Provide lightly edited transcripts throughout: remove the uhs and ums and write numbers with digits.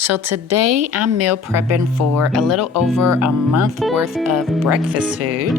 So today I'm meal prepping for a little over a month worth of breakfast food.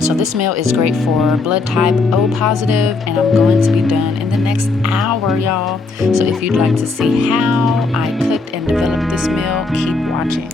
So this meal is great for blood type O positive, and I'm going to be done in the next hour, y'all. So if you'd like to see how I cooked and developed this meal, keep watching.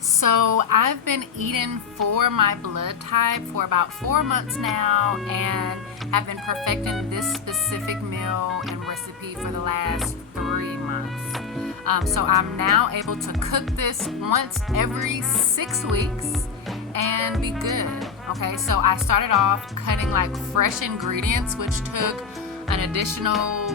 So I've been eating for my blood type for about 4 months now, and have been perfecting this specific meal and recipe for the last 3 months. So I'm now able to cook this once every 6 weeks and be good. Okay, so I started off cutting like fresh ingredients, which took an additional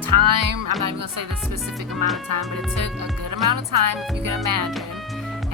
time. I'm not even gonna say the specific amount of time, but it took a good amount of time, if you can imagine.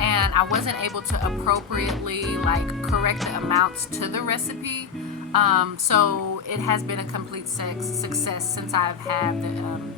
And I wasn't able to appropriately correct the amounts to the recipe. So it has been a complete success since I've had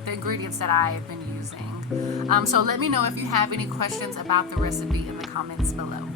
the ingredients that I have been using. So let me know if you have any questions about the recipe in the comments below.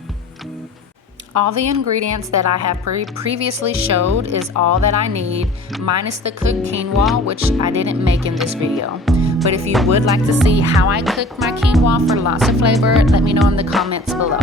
All the ingredients that I have previously showed is all that I need, minus the cooked quinoa, which I didn't make in this video. But if you would like to see how I cook my quinoa for lots of flavor, let me know in the comments below.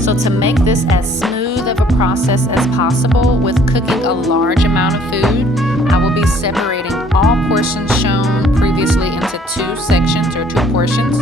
So to make this as smooth of a process as possible with cooking a large amount of food, I will be separating all portions shown previously into 2 sections or 2 portions.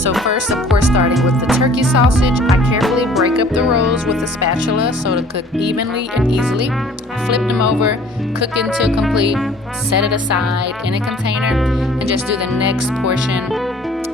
So first, of course, starting with the turkey sausage, I carefully break up the rolls with a spatula so to cook evenly and easily. I flip them over, cook until complete, set it aside in a container, and just do the next portion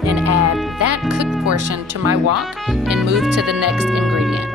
and add that cooked portion to my wok and move to the next ingredient.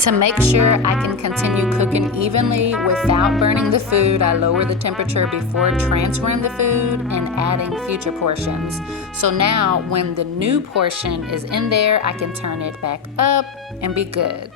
To make sure I can continue cooking evenly without burning the food, I lower the temperature before transferring the food and adding future portions. So now when the new portion is in there, I can turn it back up and be good.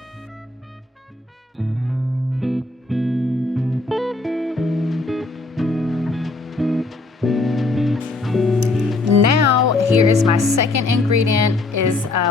Now, here is my second ingredient,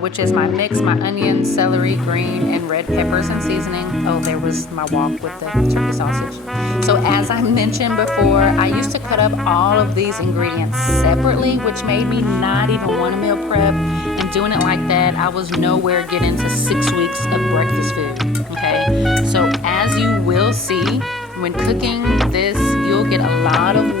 which is my mix, my onion, celery, green, and red peppers and seasoning. Oh, there was my wok with the turkey sausage. So as I mentioned before, I used to cut up all of these ingredients separately, which made me not even want to meal prep. And doing it like that, I was nowhere getting to 6 weeks of breakfast food, okay? So as you will see, when cooking this, you'll get a lot of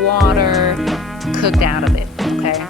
water cooked out of it, okay?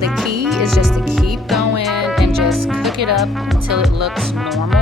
The key is just to keep going and just cook it up until it looks normal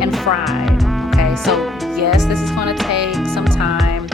and fried, okay? So yes, this is going to take some time,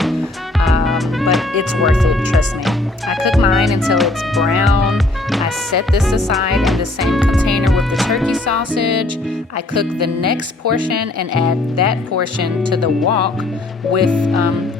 but it's worth it, trust me. I cook mine until it's brown. I set this aside in the same container with the turkey sausage. I cook the next portion and add that portion to the wok with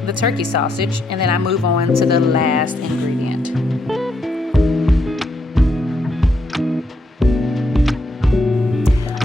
the turkey sausage, and then I move on to the last ingredient.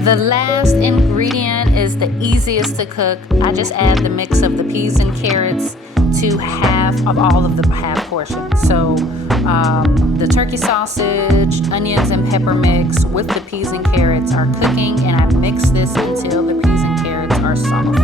The last ingredient is the easiest to cook. I just add the mix of the peas and carrots to half of all of the half portions. So the turkey sausage, onions, and pepper mix with the peas and carrots are cooking, and I mix this until the peas and carrots are soft.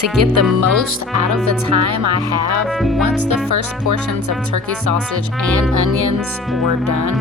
To get the most out of the time I have, once the first portions of turkey sausage and onions were done,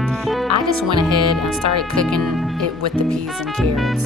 I just went ahead and started cooking it with the peas and carrots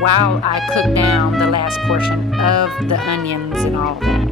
while I cooked down the last portion of the onions and all that.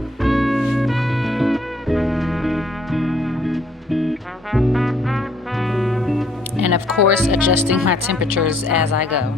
And of course, adjusting my temperatures as I go.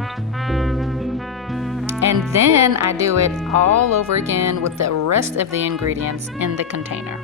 And then I do it all over again with the rest of the ingredients in the container.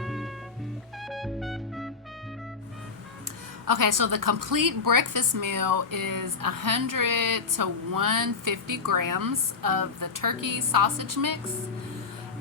Okay, so the complete breakfast meal is 100 to 150 grams of the turkey sausage mix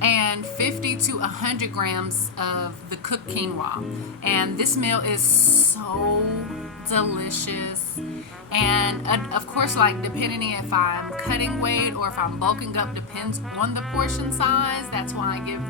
and 50 to 100 grams of the cooked quinoa. And this meal is so delicious. And of course, like depending if I'm cutting weight or if I'm bulking up, depends on the portion size. That's why I give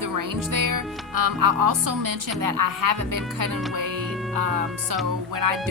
the range there. I'll also mention that I haven't been cutting weight, so when I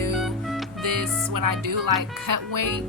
do like cut weight,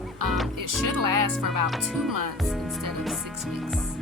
it should last for about 2 months instead of 6 weeks.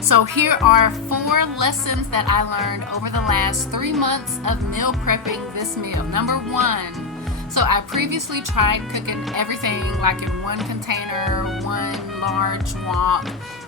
So here are 4 lessons that I learned over the last 3 months of meal prepping this meal. Number 1, so I previously tried cooking everything like in one container, one large wok,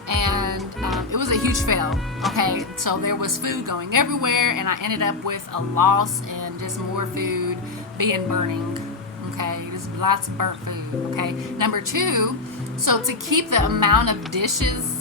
and it was a huge fail. Okay, so there was food going everywhere, and I ended up with a loss and just more food being burning. Okay, just lots of burnt food. Okay, number 2, so to keep the amount of dishes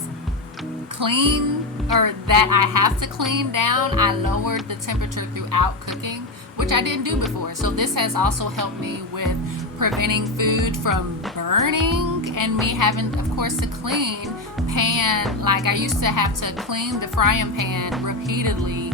clean, or that I have to clean down, I lowered the temperature throughout cooking, which I didn't do before. So this has also helped me with preventing food from burning and me having, of course, to clean pan. Like I used to have to clean the frying pan repeatedly,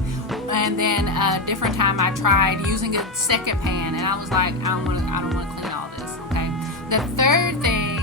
and then a different time I tried using a second pan, and I was like, I don't want to clean all this. Okay. The third thing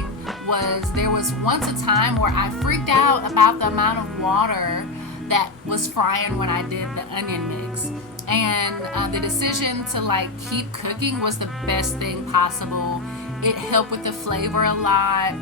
was, there was once a time where I freaked out about the amount of water that was frying when I did the onion mix, and the decision to like keep cooking was the best thing possible. It helped with the flavor a lot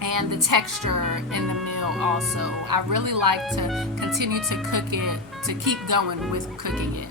and the texture in the meal also. I really like to continue to cook it, to keep going with cooking it.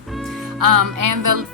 And the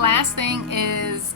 last thing is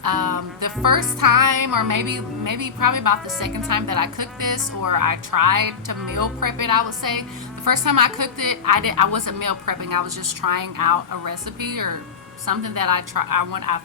the first time, or maybe probably about the second time that I cooked this, or I tried to meal prep it, I would say. The first time I cooked it, I wasn't meal prepping. I was just trying out a recipe or something that I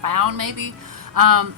found maybe.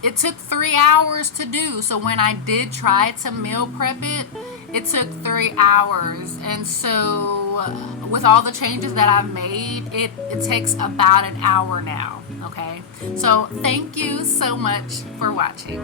It took 3 hours to do. So when I did try to meal prep it, it took 3 hours. And so with all the changes that I've made, it takes about an hour now. Okay. So thank you so much for watching.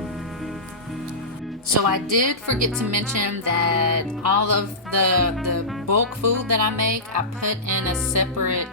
So I did forget to mention that all of the bulk food that I make, I put in a separate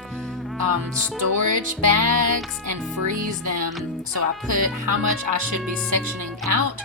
storage bags and freeze them. So I put how much I should be sectioning out.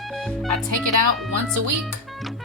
I take it out once a week,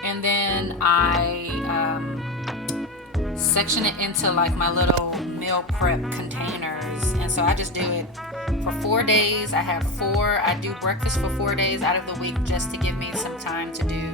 and then I section it into like my little meal prep containers. And so I just do it for 4 days. I do breakfast for 4 days out of the week, just to give me some time to do,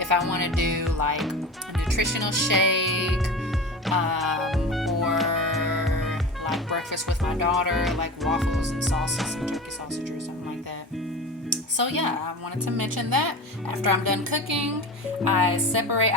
if I want to do like a nutritional shake, or like breakfast with my daughter, like waffles and sausages and turkey sausage or something like that. So yeah, I wanted to mention that. After I'm done cooking, I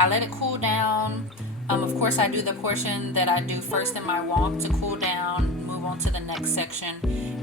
let it cool down. Of course, I do the portion that I do first in my wok to cool down, move on to the next section,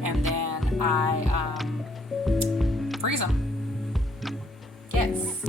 and then I freeze them. Yes.